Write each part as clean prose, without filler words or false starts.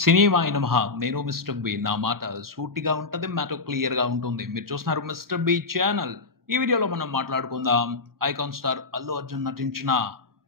Cinema అయిన మహా నేను మిస్టర్ బి. నా మాట సూటిగా ఉంటది. మ్యాటర్ క్లియర్‌గా ఉంటుంది. మీరు చూస్తున్నారు మిస్టర్ బి ఛానల్. ఈ వీడియోలో మనం మాట్లాడుకుందాం ఐకాన్ స్టార్ అల్లు అర్జున్ నటించిన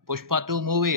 'Pushpa 2' movie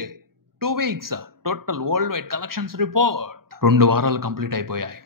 2 weeks total world wide collections report. 2 వారాలు కంప్లీట్ అయిపోయాయి.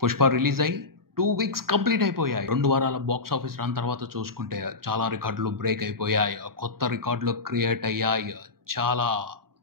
'పుష్ప' రిలీజ్ అయ్యి 2 వీక్స్ కంప్లీట్ అయిపోయాయి. 2 వారాల బాక్స్ ఆఫీస్ రన్ తర్వాత చూసుకుంటే చాలా రికార్డులు బ్రేక్ అయిపోయాయి. కొత్త రికార్డులు క్రియేట్ అయ్యాయి. చాలా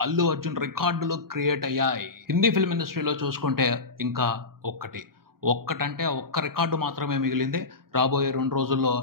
అల్లు అర్జున్ రికార్డులు క్రియేట్ అయ్యాయి. హిందీ ఫిల్మ్ ఇండస్ట్రీలో చూసుకుంటే ఇంకా ఒక్కటంటే ఒక్క రికార్డు మాత్రమే మిగిలింది. రాబోయే 2 రోజుల్లో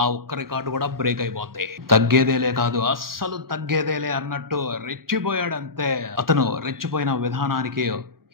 ఆ ఒక్క రికార్డు కూడా బ్రేక్ అయిపోద్ది. తగ్గేదేలే కాదు, అస్సలు తగ్గేదేలే అన్నట్టు రెచ్చిపోయాడంతే. అతను రెచ్చిపోయిన విధానానికి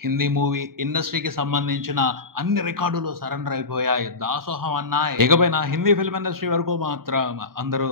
హిందీ మూవీ ఇండస్ట్రీకి సంబంధించిన అన్ని రికార్డులు సరెండర్ అయిపోయాయి, దాసోహం అన్నాయి. ఇకపైన హిందీ ఫిల్మ్ ఇండస్ట్రీ వరకు మాత్రం అందరూ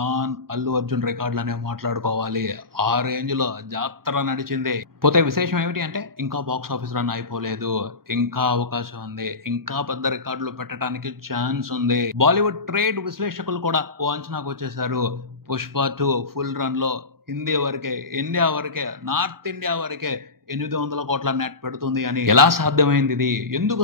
నాన్ అల్లు అర్జున్ రికార్డులనే మాట్లాడుకోవాలి. ఆ రేంజ్ లో జాతర నడిచింది. పోతే విశేషం ఏమిటి అంటే ఇంకా బాక్స్ ఆఫీస్ రన్ అయిపోలేదు. ఇంకా అవకాశం ఉంది. ఇంకా పెద్ద రికార్డులు పెట్టడానికి ఛాన్స్ ఉంది. బాలీవుడ్ ట్రేడ్ విశ్లేషకులు కూడా ఓ అంచనాకు వచ్చేసారు. 'పుష్ప 2' ఫుల్ రన్ లో హిందీ వరకే, ఇండియా వరకే, నార్త్ ఇండియా వరకే 800 కోట్ల నెట్ పెడుతుంది అని. ఎలా సాధ్యమైంది ఇది? ఎందుకు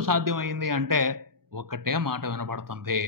సాధ్యమైంది అంటే ఒకటే మాట వినపడుతుంది.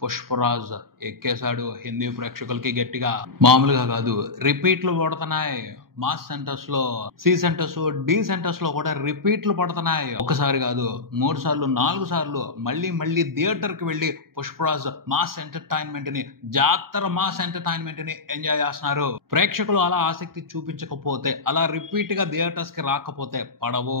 పుష్పరాజ్ ఎక్కేశాడు హిందీ ప్రేక్షకులకి గట్టిగా. మామూలుగా కాదు, రిపీట్లు పడుతున్నాయి. మాస్ సెంటర్స్ లో, సి సెంటర్స్, డి సెంటర్స్ లో కూడా రిపీట్లు పడుతున్నాయి. ఒకసారి కాదు, 3 సార్లు 4 సార్లు మళ్ళీ థియేటర్ కి వెళ్ళి పుష్పరాజ్ మాస్ ఎంటర్టైన్మెంట్ ని, జాతర మాస్ ఎంటర్టైన్మెంట్ ని ఎంజాయ్ చేస్తున్నారు. ప్రేక్షకులు అలా ఆసక్తి చూపించకపోతే, అలా రిపీట్ గా థియేటర్స్ కి రాకపోతే పడవు.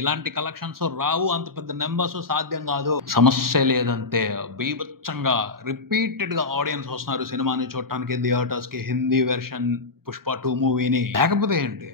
ఇలాంటి కలెక్షన్స్ రావు. అంత పెద్ద నెంబర్స్ సాధ్యం కాదు. సమస్య లేదంతే. బీభత్సంగా రిపీటెడ్ గా ఆడియన్స్ వస్తున్నారు సినిమాని చూడటానికి థియేటర్స్ కి, హిందీ వెర్షన్ 'పుష్ప 2' మూవీని. లేకపోతే ఏంటి,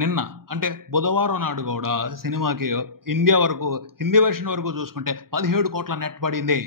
నిన్న అంటే బుధవారం నాడు కూడా సినిమాకి ఇండియా వరకు, హిందీ వెర్షన్ వరకు చూసుకుంటే 17 కోట్ల నెట్ పడింది.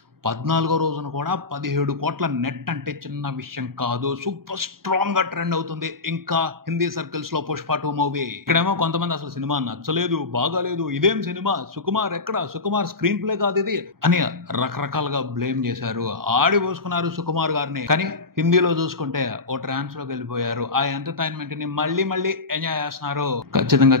14వ రోజున కూడా 17 కోట్ల నెట్ అంటే చిన్న విషయం కాదు. సూపర్ స్ట్రాంగ్ గా ట్రెండ్ అవుతుంది ఇంకా హిందీ సర్కిల్స్ లో 'పుష్ప 2' మూవీ. ఇక్కడేమో కొంతమంది అసలు సినిమా నచ్చలేదు, బాగాలేదు, ఇదేం సినిమా, సుకుమార్ ఎక్కడ, సుకుమార్ స్క్రీన్ ప్లే కాదు ఇది అని రకరకాలుగా బ్లేమ్ చేశారు. ఆడి పోసుకున్నారు సుకుమార్ గారిని. కానీ హిందీలో చూసుకుంటే ఓ ట్రాన్స్ లోకి వెళ్ళిపోయారు. ఆ ఎంటర్టైన్మెంట్ ని మళ్ళీ ఎంజాయ్ చేస్తున్నారు. ఖచ్చితంగా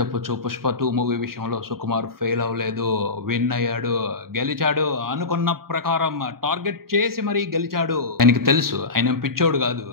చెప్పొచ్చు, 'పుష్ప 2' మూవీ విషయంలో సుకుమార్ ఫెయిల్ అవ్వలేదు. విన్ అయ్యాడు, గెలిచాడు. అనుకున్న ప్రకారం టార్గెట్ చేసి మరీ గెలిచాడు. ఆయనకి తెలుసు ఆయన పిచ్చోడు కాదు.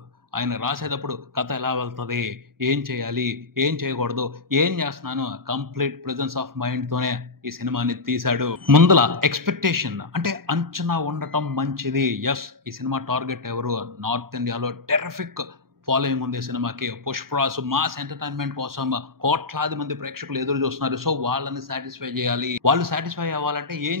ఆయన రాసేటప్పుడు కథ ఎలా వెళ్తుంది, ఏం చేయాలి, ఏం చేయకూడదు, ఏం చేస్తున్నాను, కంప్లీట్ ప్రెజెన్స్ ఆఫ్ మైండ్ తోనే ఈ సినిమాని తీశాడు. ముందల ఎక్స్పెక్టేషన్ అంటే అంచనా ఉండటం మంచిది. ఎస్, ఈ సినిమా టార్గెట్ ఎవరు? నార్త్ ఇండియాలో టెర్రిఫిక్ ఫాలోయింగ్ ఉంది సినిమాకి. పుష్పరాజ్ మాస్ ఎంటర్టైన్మెంట్ కోసం కోట్లాది మంది ప్రేక్షకులు ఎదురు చూస్తున్నారు. సో వాళ్ళని సాటిస్ఫై చేయాలి. వాళ్ళు సాటిస్ఫై అవ్వాలంటే ఏం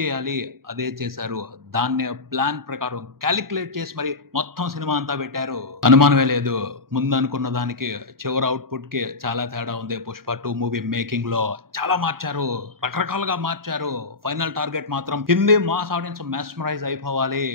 చేయాలి? అదే చేశారు. దాన్ని ప్లాన్ ప్రకారం క్యాలిక్యులేట్ చేసి మరి మొత్తం సినిమా అంతా పెట్టారు. అనుమానమే లేదు, ముందు అనుకున్న దానికి చివరి అవుట్పుట్ కి చాలా తేడా ఉంది. 'పుష్ప 2' మూవీ మేకింగ్ లో చాలా మార్చారు, రకరకాలుగా మార్చారు. ఫైనల్ టార్గెట్ మాత్రం హిందీ మాస్ ఆడియన్స్ మెస్మరైజ్ అయిపోవాలి.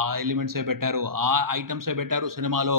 ఆ ఎలిమెంట్సే పెట్టారు, ఆ ఐటమ్సే పెట్టారు సినిమాలో.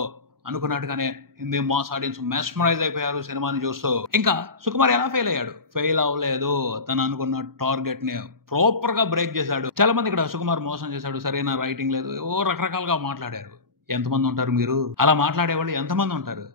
అనుకున్నట్టుగానే హిందీ మాస్ ఆడియన్స్ మెస్మరైజ్ అయిపోయారు సినిమాని చూస్తూ. ఇంకా సుకుమార్ ఎలా ఫెయిల్ అయ్యాడు? ఫెయిల్ అవ్వలేదు. తను అనుకున్న టార్గెట్ ని ప్రాపర్ గా బ్రేక్ చేశాడు. చాలా మంది ఇక్కడ సుకుమార్ మోసం చేశాడు, సరైన రైటింగ్ లేదు, ఓ రకరకాలుగా మాట్లాడారు. ఎంతమంది ఉంటారు మీరు? అలా మాట్లాడే వాళ్ళు ఎంతమంది ఉంటారు?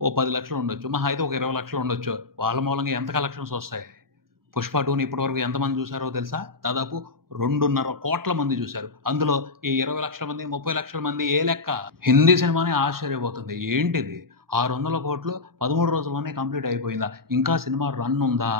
ఓ 10 లక్షలు ఉండొచ్చు, మహా అయితే ఒక 20 లక్షలు ఉండొచ్చు. వాళ్ళ మూలంగా ఎంత కలెక్షన్స్ వస్తాయి? 'పుష్ప 2'ని ఇప్పటివరకు ఎంతమంది చూసారో తెలుసా? దాదాపు 2.5 కోట్ల మంది చూశారు. అందులో ఈ 20 లక్షల మంది, 30 లక్షల మంది ఏ లెక్క? హిందీ సినిమానే ఆశ్చర్యపోతుంది. ఏంటిది, 600 కోట్లు 13 రోజుల్లోనే కంప్లీట్ అయిపోయిందా? ఇంకా సినిమా రన్ ఉందా?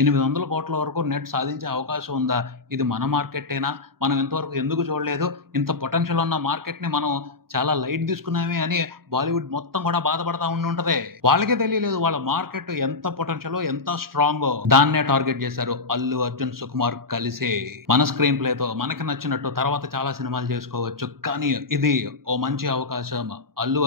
800 కోట్ల వరకు నెట్ సాధించే అవకాశం ఉందా? ఇది మన మార్కెట్టేనా? మనం ఇంతవరకు ఎందుకు చూడలేదు? ఇంత పొటెన్షియల్ ఉన్న మార్కెట్ ని మనం చాలా లైట్ తీసుకున్నామే అని బాలీవుడ్ మొత్తం కూడా బాధపడతా ఉంటది. వాళ్ళకే తెలియలేదు వాళ్ళ మార్కెట్ ఎంత పొటెన్షియల్, ఎంత స్ట్రాంగ్. దాన్నే టార్గెట్ చేశారు అల్లు అర్జున్, సుకుమార్ కలిసి. మన స్క్రీన్ ప్లేతో మనకి నచ్చినట్టు తర్వాత చాలా సినిమాలు చేసుకోవచ్చు. కానీ ఇది ఓ మంచి అవకాశం. అల్లు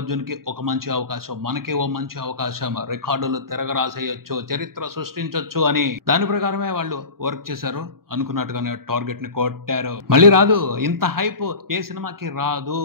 అర్జున్ కి ఒక మంచి అవకాశం, మనకి ఓ మంచి అవకాశం. రికార్డులు తిరగరాసేయొచ్చు, చరిత్ర సృష్టించొచ్చు అని దాని ప్రకారమే వాళ్ళు వర్క్ చేశారు. అనుకున్నట్టుగానే టార్గెట్ ని కొట్టారు. మళ్ళీ రాదు, ఇంత హైప్ ఏ సినిమాకి రాదు.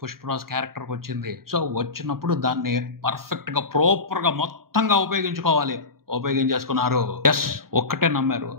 పుష్పరాజ్ క్యారెక్టర్ వచ్చింది. సో వచ్చినప్పుడు దాన్ని పర్ఫెక్ట్ గా, ప్రాపర్ గా, మొత్తంగా ఉపయోగించేసుకున్నారు. ఎస్, ఒక్కటే నమ్మారు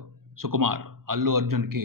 సుకుమార్, అల్లు అర్జున్ కి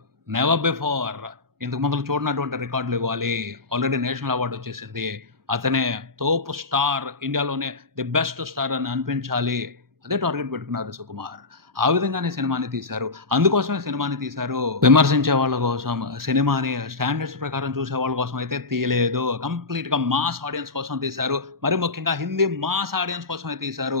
నెవర్ బిఫోర్ ఇంతకు ముందు చూడనటువంటి రికార్డులు ఇవ్వాలి. ఆల్రెడీ నేషనల్ అవార్డు వచ్చేసింది. అతనే తోపు స్టార్, ఇండియాలోనే ది బెస్ట్ స్టార్ అని అనిపించాలి. అదే టార్గెట్ పెట్టుకున్నారు సుకుమార్. ఆ విధంగానే సినిమాని తీశారు. అందుకోసమే సినిమాని తీశారు. విమర్శించే వాళ్ళ కోసం, సినిమాని స్టాండర్డ్స్ ప్రకారం చూసే వాళ్ళ కోసం అయితే తీయలేదు. కంప్లీట్గా మాస్ ఆడియన్స్ కోసం తీశారు. మరి ముఖ్యంగా హిందీ మాస్ ఆడియన్స్ కోసమే తీశారు.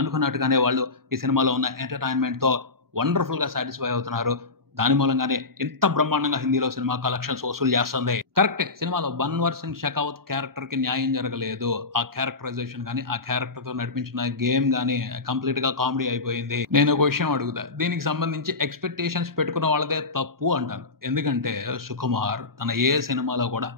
అనుకున్నట్టుగానే వాళ్ళు ఈ సినిమాలో ఉన్న ఎంటర్టైన్మెంట్తో వండర్ఫుల్గా సాటిస్ఫై అవుతున్నారు. దాని మూలంగానే ఇంత బ్రహ్మాండంగా హిందీలో సినిమా కలెక్షన్స్ వసూలు చేస్తుంది. కరెక్టే, సినిమాలో బన్వర్ సింగ్ షెకావత్ క్యారెక్టర్ కి న్యాయం జరగలేదు. ఆ క్యారెక్టరైజేషన్ కానీ, ఆ క్యారెక్టర్ తో నడిపించిన గేమ్ కానీ కంప్లీట్ గా కామెడీ అయిపోయింది. నేను ఒక విషయం అడుగుతా, దీనికి సంబంధించి ఎక్స్పెక్టేషన్స్ పెట్టుకున్న వాళ్ళదే తప్పు అంటాను. ఎందుకంటే సుకుమార్ తన ఏ సినిమాలో కూడా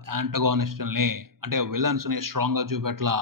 యాంటగానిస్టుల్ని అంటే విలన్స్ ని స్ట్రాంగ్ గా చూపెట్లా.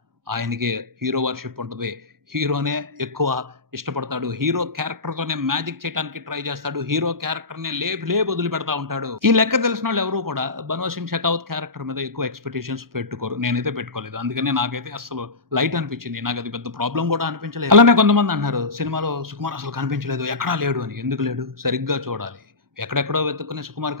ఆయనకి హీరో వర్షిప్ ఉంటుంది. హీరోనే ఎక్కువ ఇష్టపడతాడు. హీరో క్యారెక్టర్ తోనే మ్యాజిక్ చేయడానికి ట్రై చేస్తాడు. హీరో క్యారెక్టర్ ని లేపు వదిలి పెడతా ఉంటాడు. ఈ లెక్క తెలిసిన వాళ్ళు ఎవరు కూడా బన్వర్ సింగ్ షెకావత్ క్యారెక్టర్ మీద ఎక్కువ ఎక్స్పెక్టేషన్స్ పెట్టుకోరు. నేనైతే పెట్టుకోలేదు. అందుకని నాకైతే అసలు లైట్ అనిపించింది. నాకు అది పెద్ద ప్రాబ్లం కూడా అనిపించలేదు. అలానే కొంతమంది అన్నారు సినిమాలో సుకుమార్ అసలు కనిపించలేదు, ఎక్కడా లేడు అని. ఎందుకు లేడు? సరిగ్గా చూడాలి. ఎక్కడెక్కడో వెతుక్కుని సుకుమార్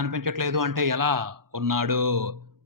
కనిపించట్లేదు అంటే ఎలా? ఉన్నాడు.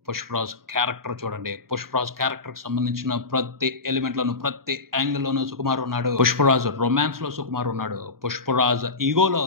పుష్పరాజ్ క్యారెక్టర్ చూడండి. పుష్పరాజ్ క్యారెక్టర్ కి సంబంధించిన ప్రతి ఎలిమెంట్ లోను, ప్రతి యాంగిల్ లోను సుకుమార్ ఉన్నాడు. పుష్పరాజ్ రొమాన్స్ లో సుకుమార్ ఉన్నాడు. పుష్పరాజ్ ఈగోలో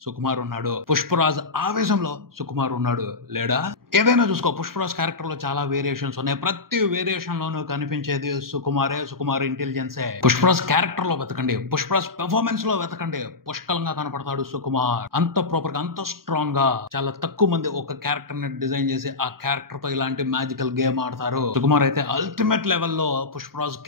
సుకుమార్ ఉన్నాడు. పుష్పరాజ్ ఆవేశంలో సుకుమార్ ఉన్నాడు. లేడా? ఏదైనా చూసుకో, పుష్పరాజ్ క్యారెక్టర్ లో చాలా వేరియేషన్స్ ఉన్నాయి. ప్రతి వేరియేషన్ లోనూ కనిపించేది సుకుమారే, సుకుమార్ ఇంటెలిజెన్సే. పుష్పరాజ్ క్యారెక్టర్ లో వెతకండి, పుష్పరాజ్ పెర్ఫార్మెన్స్ లో వెతకండి, పుష్కలంగా కనపడతాడు సుకుమార్. అంత ప్రాపర్ గా, అంత స్ట్రాంగ్ గా, చాలా తక్కువ మంది ఒక క్యారెక్టర్ ని డిజైన్ చేసి ఆ క్యారెక్టర్ తో ఇలాంటి మ్యాజికల్ గేమ్ ఆడతారు. సుకుమార్ అయితే అల్టిమేట్ లెవెల్లో పుష్పరాజ్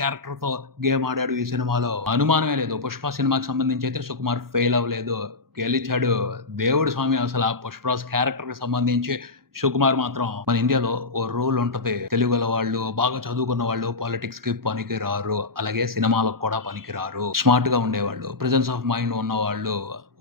క్యారెక్టర్ తో గేమ్ ఆడాడు ఈ సినిమాలో. అనుమానమే లేదు. పుష్ప సినిమాకి సంబంధించి అయితే సుకుమార్ ఫెయిల్ అవ్వలేదు, గెలిచాడు. దేవుడు స్వామి. అసలు ఆ పుష్పరాజ్ క్యారెక్టర్ కి సంబంధించి సుకుమార్ మాత్రం, మన ఇండియాలో ఓ రూల్ ఉంటది, తెలుగుల వాళ్ళు, బాగా చదువుకున్న వాళ్ళు పాలిటిక్స్ కి పనికి రారు, అలాగే సినిమాలకు కూడా పనికి రారు. స్మార్ట్ గా ఉండేవాళ్ళు, ప్రెజెన్స్ ఆఫ్ మైండ్ ఉన్న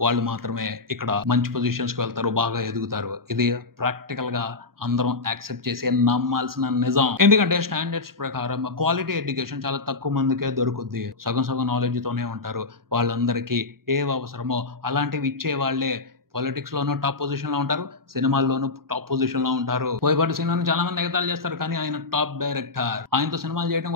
వాళ్ళు మాత్రమే ఇక్కడ మంచి పొజిషన్స్ కి వెళ్తారు, బాగా ఎదుగుతారు. ఇది ప్రాక్టికల్ గా అందరం యాక్సెప్ట్ చేసి నమ్మాల్సిన నిజం. ఎందుకంటే స్టాండర్డ్స్ ప్రకారం క్వాలిటీ ఎడ్యుకేషన్ చాలా తక్కువ మందికే దొరుకుద్ది. సగం నాలెడ్జ్ తోనే ఉంటారు. వాళ్ళందరికీ ఏవి అవసరమో అలాంటివి ఇచ్చే వాళ్ళే పాలిటిక్స్ లోనూ టాప్ పొజిషన్ లో ఉంటారు, సినిమాల్లోనూ టాప్ పొజిషన్ లో ఉంటారు. బోయపాటి సినిమాను చాలా మంది ఎగతాళి చేస్తారు, కానీ ఆయన టాప్ డైరెక్టర్. ఆయనతో సినిమాలు చేయడం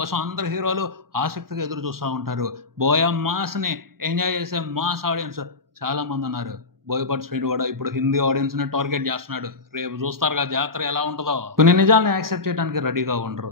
కోసం అందరు హీరోలు ఆసక్తిగా ఎదురు చూస్తూ ఉంటారు. బోయ మాస్ ని ఎంజాయ్ చేసే మాస్ ఆడియన్స్ చాలా మంది ఉన్నారు. బోయపాటి శ్రీను కూడా ఇప్పుడు హిందీ ఆడియన్స్ ని టార్గెట్ చేస్తున్నాడు. రేపు చూస్తారుగా జాతర ఎలా ఉంటుందో. కొన్ని నిజాలను యాక్సెప్ట్ చేయడానికి రెడీగా ఉండరు.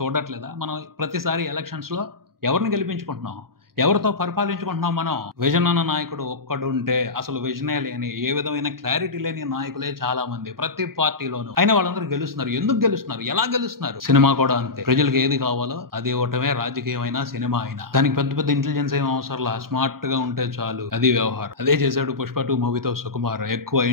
చూడట్లేదా మనం ప్రతిసారి ఎలక్షన్స్ లో ఎవరిని గెలిపించుకుంటున్నాం, ఎవరితో పరిపాలించుకుంటున్నాం మనం? విజన్ అన్న నాయకుడు ఒక్కడుంటే, అసలు విజనే లేని, ఏ విధమైన క్లారిటీ లేని నాయకులే చాలా మంది ప్రతి పార్టీలోనూ. అయినా వాళ్ళందరూ గెలుస్తున్నారు. ఎందుకు గెలుస్తున్నారు? ఎలా గెలుస్తున్నారు? సినిమా కూడా అంతే. ప్రజలకు ఏది కావాలో అది ఇవ్వటమే రాజకీయం అయినా, సినిమా అయినా. దానికి పెద్ద పెద్ద ఇంటెలిజెన్స్ ఏం అవసరంలా, స్మార్ట్ గా ఉంటే చాలు. అది వ్యవహారం. అదే చేశాడు పుష్ప 2 మూవీతో సుకుమార్. ఎక్కువ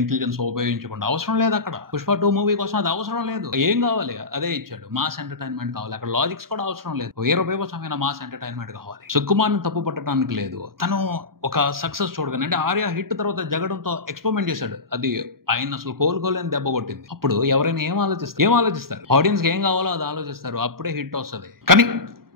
ఇంటెలిజెన్స్ ఉపయోగించకుండా. అవసరం లేదు అక్కడ. పుష్ప 2 మూవీ కోసం అది అవసరం లేదు. ఏం కావాలి అదే ఇచ్చాడు. మాస్ ఎంటర్టైన్మెంట్ కావాలి. అక్కడ లాజిక్స్ కూడా అవసరం లేదు. ₹1000 కోసమైనా మాస్ ఎంటర్టైన్మెంట్ కావాలి. సుకుమార్ తప్పు పట్టడానికి లేదు. తను ఒక సక్సెస్ చూడగానే, అంటే ఆర్య హిట్ తర్వాత జగడంతో ఎక్స్పెరిమెంట్ చేశాడు. అది ఆయన అసలు కోలుకోలేని దెబ్బ కొట్టింది. అప్పుడు ఎవరైనా ఏం ఆలోచిస్తారు? ఆడియన్స్ కి ఏం కావాలో అది ఆలోచిస్తారు. అప్పుడే హిట్ వస్తుంది. కానీ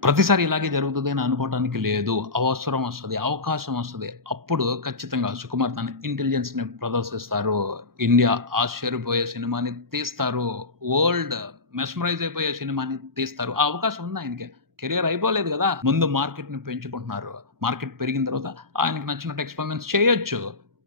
ప్రతిసారి ఇలాగే జరుగుతుంది అని అనుకోవడానికి లేదు. అవసరం వస్తుంది, అవకాశం వస్తుంది. అప్పుడు ఖచ్చితంగా సుకుమార్ తన ఇంటెలిజెన్స్ ని ప్రదర్శిస్తారు. ఇండియా ఆశ్చర్యపోయే సినిమాని తీస్తారు. వరల్డ్ మెస్మరైజ్ అయిపోయే సినిమాని తీస్తారు. ఆ అవకాశం ఉంది ఆయనకి. కెరియర్ అయిపోలేదు కదా. ముందు మార్కెట్ ని పెంచుకుంటున్నారు. మార్కెట్ పెరిగిన తర్వాత ఆయనకి నచ్చినట్టు ఎక్స్పెరిమెంట్స్ చేయొచ్చు.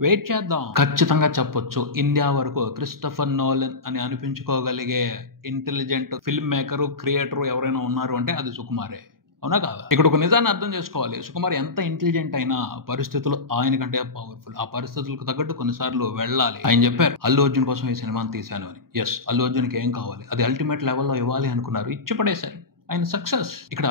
వెయిట్ చేద్దాం. ఖచ్చితంగా చెప్పొచ్చు, ఇండియా వరకు క్రిస్టఫర్ నోలన్ అని అనిపించుకోగలిగే ఇంటెలిజెంట్ ఫిల్మ్ మేకరు, క్రియేటరు ఎవరైనా ఉన్నారు అంటే అది సుకుమారే. అవునా కాదా? ఇక్కడ ఒక నిజాన్ని అర్థం చేసుకోవాలి. సుకుమార్ ఎంత ఇంటెలిజెంట్ అయినా పరిస్థితులు ఆయన కంటే పవర్ఫుల్. ఆ పరిస్థితులకు తగ్గట్టు కొన్నిసార్లు వెళ్ళాలి. ఆయన చెప్పారు, అల్లు అర్జున్ కోసం ఈ సినిమాని తీశాను అని. ఎస్, అల్లు అర్జున్కి ఏం కావాలి అది అల్టిమేట్ లెవెల్లో ఇవ్వాలి అనుకున్నారు, ఇచ్చి పడేశారు. ఆయన సక్సెస్. ఇక్కడ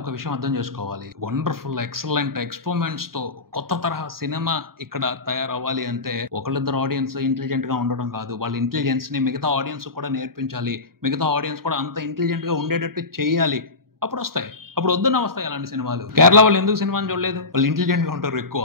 ఒక విషయం అర్థం చేసుకోవాలి. వండర్ఫుల్ ఎక్సలెంట్ ఎక్స్పెరిమెంట్స్ తో కొత్త తరహా సినిమా ఇక్కడ తయారవ్వాలి అంటే ఒకళ్ళిద్దరు ఆడియన్స్ ఇంటెలిజెంట్ గా ఉండడం కాదు, వాళ్ళ ఇంటెలిజెన్స్ ని మిగతా ఆడియన్స్ కూడా నేర్పించాలి. మిగతా ఆడియన్స్ కూడా అంత ఇంటెలిజెంట్ గా ఉండేటట్టు చేయాలి. అప్పుడు వస్తాయి. అప్పుడు వద్దున వస్తాయి అలాంటి సినిమాలు. కేరళ వాళ్ళు ఎందుకు సినిమాని చూడలేదు? వాళ్ళు ఇంటెలిజెంట్ గా ఉంటారు, ఎక్కువ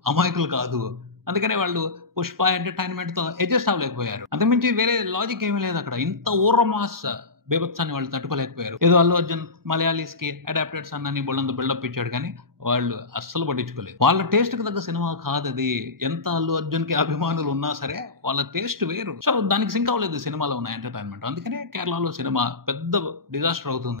అమాయకులు కాదు. అందుకనే వాళ్ళు పుష్ప ఎంటర్టైన్మెంట్ తో అడ్జస్ట్ అవ్వలేకపోయారు. అంతకుమించి వేరే లాజిక్ ఏమీ లేదు అక్కడ. ఇంత ఊర్రమాస్ బేబత్సాన్ని వాళ్ళు తట్టుకోలేకపోయారు. ఏదో అల్లు అర్జున్ మలయాళీస్ కి అడాప్టెడ్ సన్ అని బొళ్ళంత బిల్డప్ ఇచ్చాడు, కానీ వాళ్ళు అస్సలు పట్టించుకోలేదు. వాళ్ళ టేస్ట్‌కి తగ్గ సినిమా కాదది. ఎంత అల్లు అర్జున్‌కి అభిమానులు ఉన్నా సరే వాళ్ళ టేస్ట్ వేరు. సో, దానికి సింక్ అవ్వలేదు సినిమాలో ఉన్న ఎంటర్‌టైన్‌మెంట్. అందుకనే కేరళలో సినిమా పెద్ద డిజాస్టర్ అవుతుంది.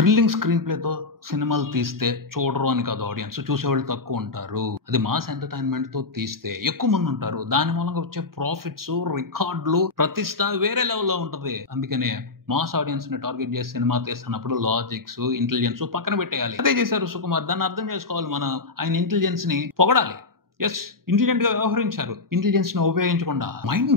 థ్రిల్లింగ్ స్క్రీన్ ప్లేతో సినిమాలు తీస్తే చూడరు అని కాదు ఆడియన్స్. చూసేవాళ్ళు తక్కువ ఉంటారు. అది మాస్ ఎంటర్‌టైన్‌మెంట్‌తో తీస్తే ఎక్కువ మంది ఉంటారు. దాని మూలంగా వచ్చే ప్రాఫిట్స్, రికార్డులు, ప్రతిష్ట వేరే లెవెల్‌లో ఉంటది. అందుకనే మాస్ ఆడియన్స్‌ని టార్గెట్ చేసి సినిమా తీస్తున్నప్పుడు లాజిక్స్, ఇంటెలిజెన్స్ పక్కన పెట్టేయాలి. అదే చేశారు సుకుమార్. దాన్ని అర్థం చేసుకోవాలి మనం. ఆయన ఇంటెలిజెన్స్‌ని పొగడాలి. యెస్, ఇంటెలిజెంట్ గా వ్యవహరించారు. ఇంటెలిజెన్స్ ని ఉపయోగించకుండా. Mind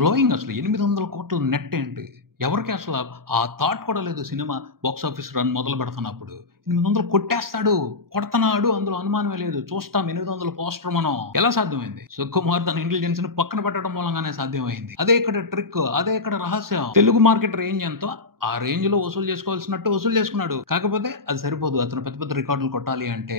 blowing. అసలు 800 కోట్ల నెట్ ఏంటి? ఎవరికి అసలు ఆ థాట్ కూడా లేదు. సినిమా బాక్స్ ఆఫీస్ రన్ మొదలు పెడుతున్నప్పుడు 800 కొట్టేస్తాడు, కొడుతున్నాడు, అందులో అనుమానమే లేదు. చూస్తాం 800 పోస్టర్ మనం. ఎలా సాధ్యమైంది? సుకుమార్ తన ఇంటెలిజెన్స్ ని పక్కన పెట్టడం మూలంగానే సాధ్యమైంది. అదే ఇక్కడ ట్రిక్, అదే ఇక్కడ రహస్యం. తెలుగు మార్కెట్ రేంజ్ ఎంతో ఆ రేంజ్ లో వసూలు చేసుకోవాల్సినట్టు వసూలు చేసుకున్నాడు. కాకపోతే అది సరిపోదు. అతను పెద్ద పెద్ద రికార్డులు కొట్టాలి అంటే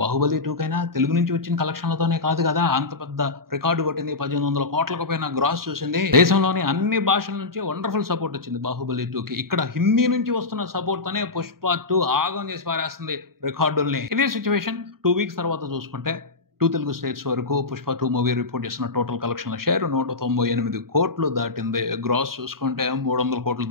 బాహుబలి 2 కైనా తెలుగు నుంచి వచ్చిన కలెక్షన్లతోనే కాదు కదా అంత పెద్ద రికార్డు కొట్టింది. 1800 కోట్లకు పైన గ్రాస్ చూసింది. దేశంలోని అన్ని భాషల నుంచి వండర్ఫుల్ సపోర్ట్ వచ్చింది బాహుబలి 2కి. ఇక్కడ హిందీ నుంచి వస్తున్న సపోర్ట్ తోనే పుష్ప 2 ఆగం చేసి పారేస్తుంది రికార్డుల్ని. ఇదే సిచ్యువేషన్ 2 వీక్స్ తర్వాత చూసుకుంటే 2 తెలుగు స్టేట్స్ వరకు పుష్ప 2 మూవీ రిపోర్ట్ చేసిన టోటల్ కలెక్షన్ల షేర్ 198 కోట్లు దాటింది. గ్రాస్ చూసుకుంటే 300 కోట్లు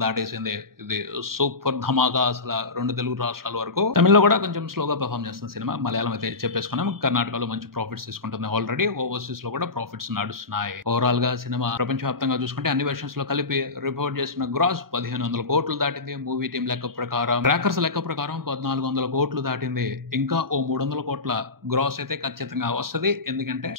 దాటేసింది. ఇది సూపర్ ధమాకా అసలు 2 తెలుగు రాష్ట్రాల వరకు. తమిళ్లో కూడా కొంచెం స్లోగా పెర్ఫామ్ చేస్తుంది సినిమా. మలయాళం అయితే చెప్పేసుకున్నాం. కర్ణాటకలో మంచి ప్రాఫిట్స్ తీసుకుంటుంది ఆల్రెడీ. ఓవర్సీస్ లో కూడా ప్రాఫిట్స్ నడుస్తున్నాయి. ఓవరాల్ గా సినిమా ప్రపంచవ్యాప్తంగా చూసుకుంటే అన్ని వెర్షన్స్ లో కలిపి రిపోర్ట్ చేసిన గ్రాస్ 1500 కోట్లు దాటింది. మూవీ టీం లెక్క ప్రకారం, క్రాకర్స్ లెక్క ప్రకారం 1400 కోట్లు దాటింది. ఇంకా ఓ 300 కోట్ల గ్రాస్ అయితే ఖచ్చితంగా వస్తుంది. ఎందుకంటే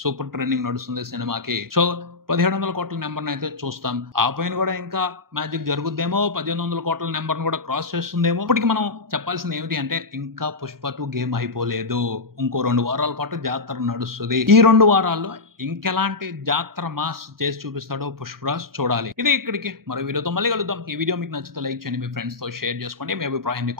సూపర్ ట్రెండింగ్ నడుస్తుంది సినిమాకి. సో 1700 కోట్ల నెంబర్ అయితే చూస్తాం. ఆ పైన కూడా ఇంకా మ్యాజిక్ జరుగుద్దేమో. 1800 కోట్ల నెంబర్ కూడా క్రాస్ చేస్తుందేమో. ఇప్పటికి మనం చెప్పాల్సింది ఏమిటి అంటే ఇంకా పుష్ప 2 గేమ్ అయిపోలేదు. ఇంకో 2 వారాల పాటు జాతర నడుస్తుంది. ఈ 2 వారాల్లో ఇంకెలాంటి జాతర మాస్ చేసి చూపిస్తాడో పుష్పరాజ్ చూడాలి. ఇది ఇక్కడికి మరో వీడియోతో మళ్ళీ కలుద్దాం. ఈ వీడియో మీకు నచ్చితే లైక్ చేయండి, మీ ఫ్రెండ్స్ తో షేర్ చేసుకోండి, మీ అభిప్రాయాన్ని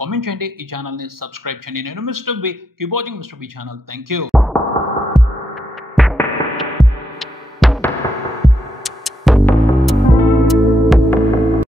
కామెంట్ చేయండి, ఈ ఛానల్ ని సబ్స్క్రైబ్ చేయండి. నేను mister B. Keep watching mister B channel. Thank you.